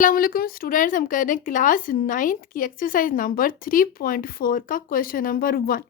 अस्सलामुअलैकुम स्टूडेंट्स, हम कर रहे हैं क्लास 9th की एक्सरसाइज नंबर 3.4 का क्वेश्चन नंबर 1।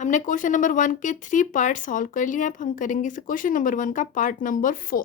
हमने क्वेश्चन नंबर 1 के 3 पार्ट सॉल्व कर लिए। अब हम करेंगे इस क्वेश्चन नंबर 1 का पार्ट नंबर 4।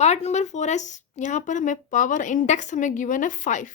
पार्ट नंबर 4 है, यहाँ पर हमें पावर इंडेक्स हमें गिवन है 5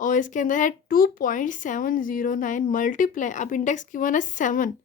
और इसके अंदर है 2.709 मल्टीप्लाई, अब इंडेक्स गिवन है 7,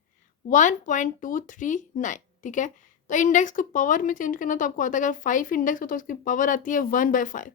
1.239। ठीक है, तो इंडेक्स को पावर में चेंज करना तो आपको आता है, अगर 5 इंडेक्स हो तो उसकी पावर आती है 1/5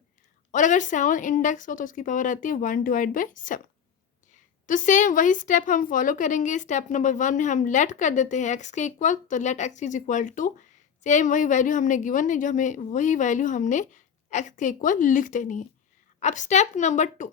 और अगर 7 इंडेक्स हो तो उसकी पावर आती है 1/7। तो सेम वही स्टेप हम फॉलो करेंगे। स्टेप नंबर 1 में हम लेट कर देते हैं x के इक्वल, तो let x is equal to same वही वैल्यू हमने गिवन है, जो हमें वही वैल्यू हमने x के इक्वल लिख देनी है। अब step number 2,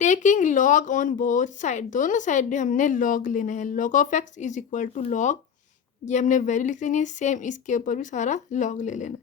taking log on both side, दोनों साइड में हमने लॉग लेना है। Log of x is equal to log, ये हमने वैल्यू लिख देनी है। सेम इसके ऊपर भी सारा लॉग ले लेना है।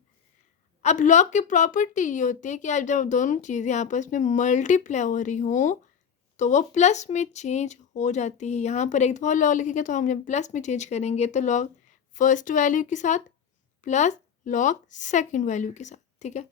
अब लॉग की प्रॉपर्टी ये होती है कि आप जब दोनों चीज़ें आपस में मल्टीप्लाई हो रही हों तो वो प्लस में चेंज हो जाती है। यहाँ पर एक दफ़ा लॉग लिखेंगे तो हम जब प्लस में चेंज करेंगे तो लॉग फर्स्ट वैल्यू के साथ प्लस लॉग सेकंड वैल्यू के साथ। ठीक है,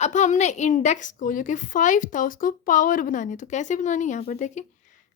अब हमने इंडेक्स को जो कि 5 था उसको पावर बनानी है, तो कैसे बनानी है यहाँ पर देखिए।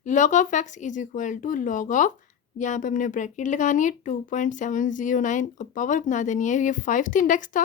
Log of x is equal to log of, यहाँ पे हमने ब्रैकेट लगानी है 2.709 और पावर बना देनी है। ये 5th इंडेक्स था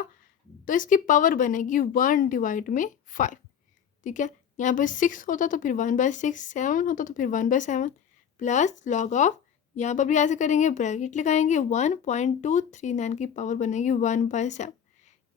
तो इसकी पावर बनेगी 1/5। ठीक है, यहाँ पे 6 होता तो फिर 1/6, 7 होता तो फिर 1/7 प्लस लॉग ऑफ, यहाँ पर भी ऐसे करेंगे, ब्रैकेट लगाएंगे 1.239 की पावर बनेगी 1/7।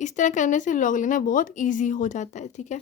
इस तरह करने से लॉग लेना बहुत इजी हो जाता है। ठीक है,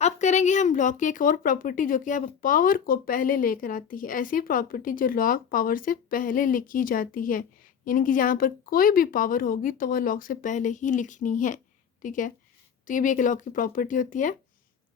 अब करेंगे हम लॉग की एक और प्रॉपर्टी जो कि अब पावर को पहले लेकर आती है। ऐसी प्रॉपर्टी जो लॉग पावर से पहले लिखी जाती है, यानी कि यहाँ पर कोई भी पावर होगी तो वह लॉग से पहले ही लिखनी है। ठीक है, तो ये भी एक लॉग की प्रॉपर्टी होती है।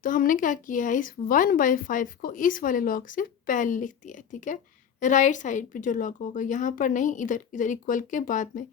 तो हमने क्या किया है, इस 1/5 को इस वाले लॉग से पहले लिख दिया। ठीक है, राइट साइड पे जो लॉग होगा, यहाँ पर नहीं, इधर इधर इक्वल के बाद में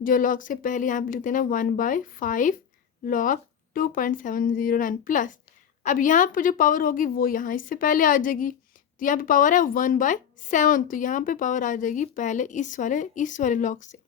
जो लॉग से पहले यहाँ पे लिख देना 1/5 लॉग 2.709 प्लस, अब यहाँ पर जो पावर होगी वो यहाँ इससे पहले आ जाएगी। तो यहाँ पे पावर है 1/7, तो यहाँ पे पावर आ जाएगी पहले इस वाले लॉग से।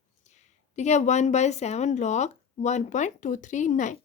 ठीक है, 1/7 लॉग 1.239।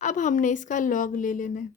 अब हमने इसका लॉग ले लेना है।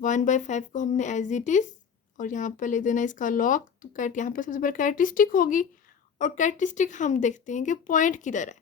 1/5 को हमने एज इट इज़ और यहाँ पर ले देना इसका लॉग। तो कैट यहाँ पर सबसे पहले कैरेक्टरिस्टिक होगी और कैरेक्टरिस्टिक हम देखते हैं कि पॉइंट किधर है।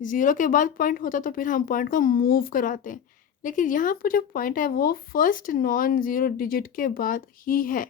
0 के बाद पॉइंट होता तो फिर हम पॉइंट को मूव करवाते हैं, लेकिन यहाँ पर जो पॉइंट है वो फर्स्ट नॉन ज़ीरो डिजिट के बाद ही है,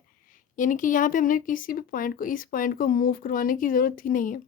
यानी कि यहाँ पे हमने किसी भी पॉइंट को इस पॉइंट को मूव करवाने की ज़रूरत ही नहीं है।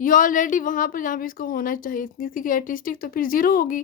ये ऑलरेडी वहाँ पर जहाँ पे इसको होना चाहिए, इसकी कैरेक्टरिस्टिक तो फिर 0 होगी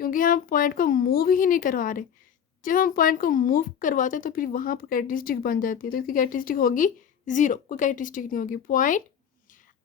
क्योंकि हम पॉइंट को मूव ही नहीं करवा रहे। जब हम पॉइंट को मूव करवाते हैं तो फिर वहाँ पर कैरेक्टरिस्टिक बन जाती है, तो इसकी कैरेक्टरिस्टिक होगी 0, कोई कैरेक्टरिस्टिक नहीं होगी, पॉइंट।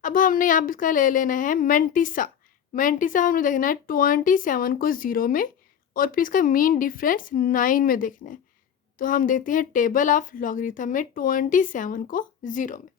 अब हमने यहाँ पे इसका ले लेना है मेंटिसा। मेंटिसा हमने देखना है 27 को 0 में और फिर इसका मीन डिफरेंस 9 में देखना है। तो हम देखते हैं टेबल ऑफ लॉगरिथम में 27 को 0 में,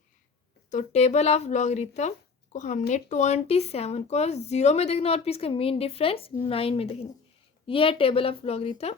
तो टेबल ऑफ लॉगरिथम को हमने 27 को 0 में देखना और फिर इसका मीन डिफरेंस 9 में देखना। ये है टेबल ऑफ लॉगरिथम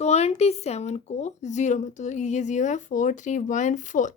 27 को 0 में, तो ये 0 है 4 3 1 4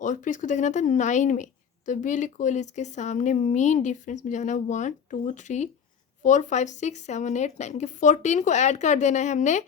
और फिर इसको देखना था 9 में, तो बिल्कुल इसके सामने मीन डिफरेंस में जाना 1 2 3 4 5 6 7 8 9 के 14 को ऐड कर देना है हमने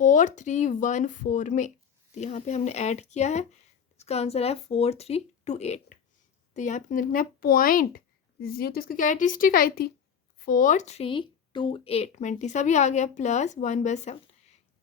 4 3 1 4 में। तो यहाँ पे हमने ऐड किया है, इसका आंसर है 4 3 2 8। तो यहाँ पे हमने लिखना है पॉइंट 0, तो इसकी कैरेक्टरिस्टिक आई थी 4 3 2 8, मेंटिसा भी आ गया प्लस 1/7।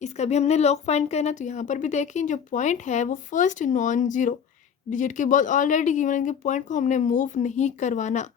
इसका भी हमने लॉग फाइंड करना, तो यहाँ पर भी देखें जो पॉइंट है वो फर्स्ट नॉन ज़ीरो डिजिट के बाद ऑलरेडी गिवन के पॉइंट को हमने मूव नहीं करवाना।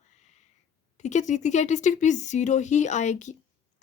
ठीक है, तो इसकी कैरेक्टरिस्टिक भी 0 ही आएगी,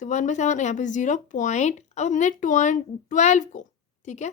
तो 1/7 यहाँ पे 0 पॉइंट। अब हमने 12 को, ठीक है,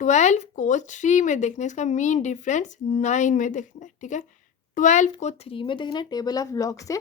12 को 3 में देखना है, इसका मीन डिफरेंस 9 में देखना है। ठीक है, 12 को 3 में देखना है टेबल ऑफ लॉग से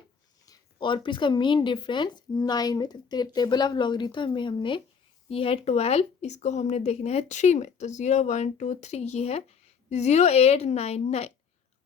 और फिर इसका मीन डिफरेंस 9 में। टेबल ऑफ लॉगरिथम में हमने ये है 12, इसको हमने देखना है 3 में, तो 0 1 2 3 ये है 0 8 9 9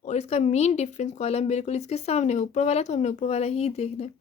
और इसका मीन डिफरेंस कॉलम बिल्कुल इसके सामने ऊपर वाला, तो हमने ऊपर वाला ही देखना है।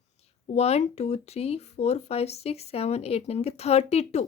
1 2 3 4 5 6 7 8 9 के 32,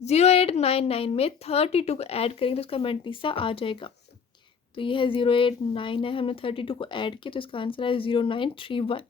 0 8 9 9 में 32 को ऐड करेंगे तो इसका मेंटिसा आ जाएगा। तो ये है 0 8 9 9, हमने 32 को ऐड किया तो इसका आंसर है 0 9 3 1।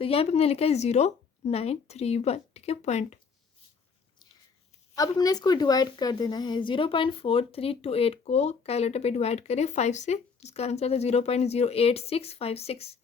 तो यहाँ पे हमने लिखा है 0 0.0931, ठीक है, पॉइंट। अब हमने इसको डिवाइड कर देना है, 0.4328 को कैलकुलेटर पे डिवाइड करें 5 से, इसका आंसर था 0.08656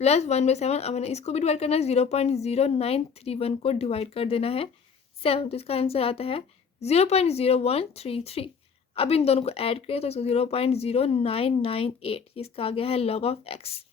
प्लस 1/7। अब मैंने इसको भी डिवाइड करना है, 0.0931 को डिवाइड कर देना है 7, तो इसका आंसर आता है 0.0133। अब इन दोनों को ऐड करें तो इसको 0.0998, इसका आ गया है log ऑफ x।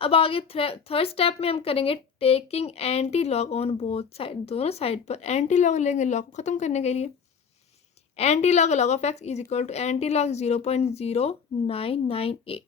अब आगे थर्ड स्टेप में हम करेंगे taking antilog on both side, दोनों साइड पर एंटी लॉग लेंगे लॉग को खत्म करने के लिए। Antilog of x is equal to antilog 0.0998,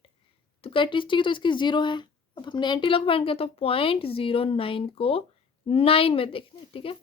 तो कैरेक्टरिस्टिक तो इसकी 0 है। अब हमने एंटी लॉग फाइंड किया तो 0.09 को 9 में देखना है, ठीक है,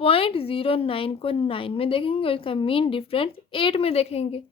0.09 को 9 में देखेंगे और इसका मीन डिफरेंस 8 में देखेंगे।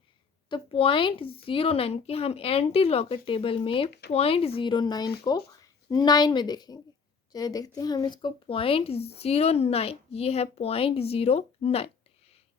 तो 0.09 के हम एंटी लॉग के टेबल में 0.09 को 9 में देखेंगे। चलिए देखते हैं हम इसको 0.09, ये है 0.09,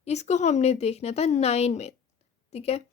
इसको हमने देखना था 9 में, ठीक है।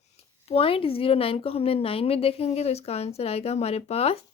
0.09 को हमने 9 में देखेंगे तो इसका आंसर आएगा हमारे पास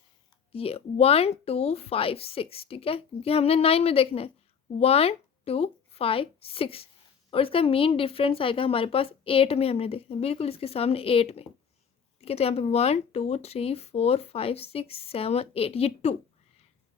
ये 1256, ठीक है, क्योंकि हमने 9 में देखना है 1256, और इसका मीन डिफरेंस आएगा हमारे पास 8 में, हमने देखना है बिल्कुल इसके सामने 8 में, ठीक है। तो यहाँ पे 1 2 3 4 5 6 7 8, ये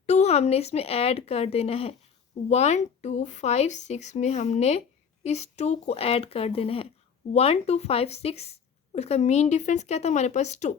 2 हमने इसमें ऐड कर देना है, 1 2 5 6 में हमने इस 2 को ऐड कर देना है, 1 2 5 6, और इसका मीन डिफरेंस क्या था हमारे पास 2,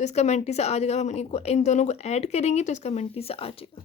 तो इसका मल्टीसा आ जाएगा। हम इनको इन दोनों को ऐड करेंगे तो इसका मल्टीसा आ जाएगा।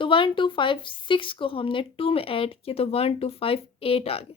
तो 1 2 5 6 को हमने 2 में ऐड किया तो 1 2 5 8 आ गया,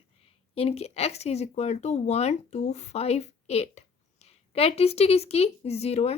यानी कि x is equal to 1258। Characteristic इसकी 0 है।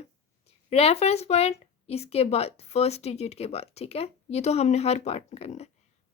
रेफरेंस पॉइंट इसके बाद फर्स्ट डिजिट के बाद, ठीक है, ये तो हमने हर पार्ट में करना है।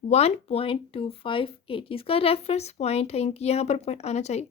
1.258 इसका रेफरेंस पॉइंट है, इनकी यहाँ पर पॉइंट आना चाहिए,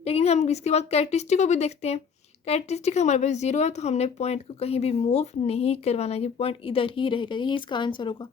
लेकिन हम इसके बाद कैरेक्टरिस्टिक को भी देखते हैं। कैरेक्टरिस्टिक हमारे पास 0 है तो हमने पॉइंट को कहीं भी मूव नहीं करवाना, ये पॉइंट इधर ही रहेगा, यही इसका आंसर होगा।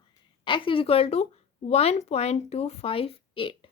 x is equal to 1.258,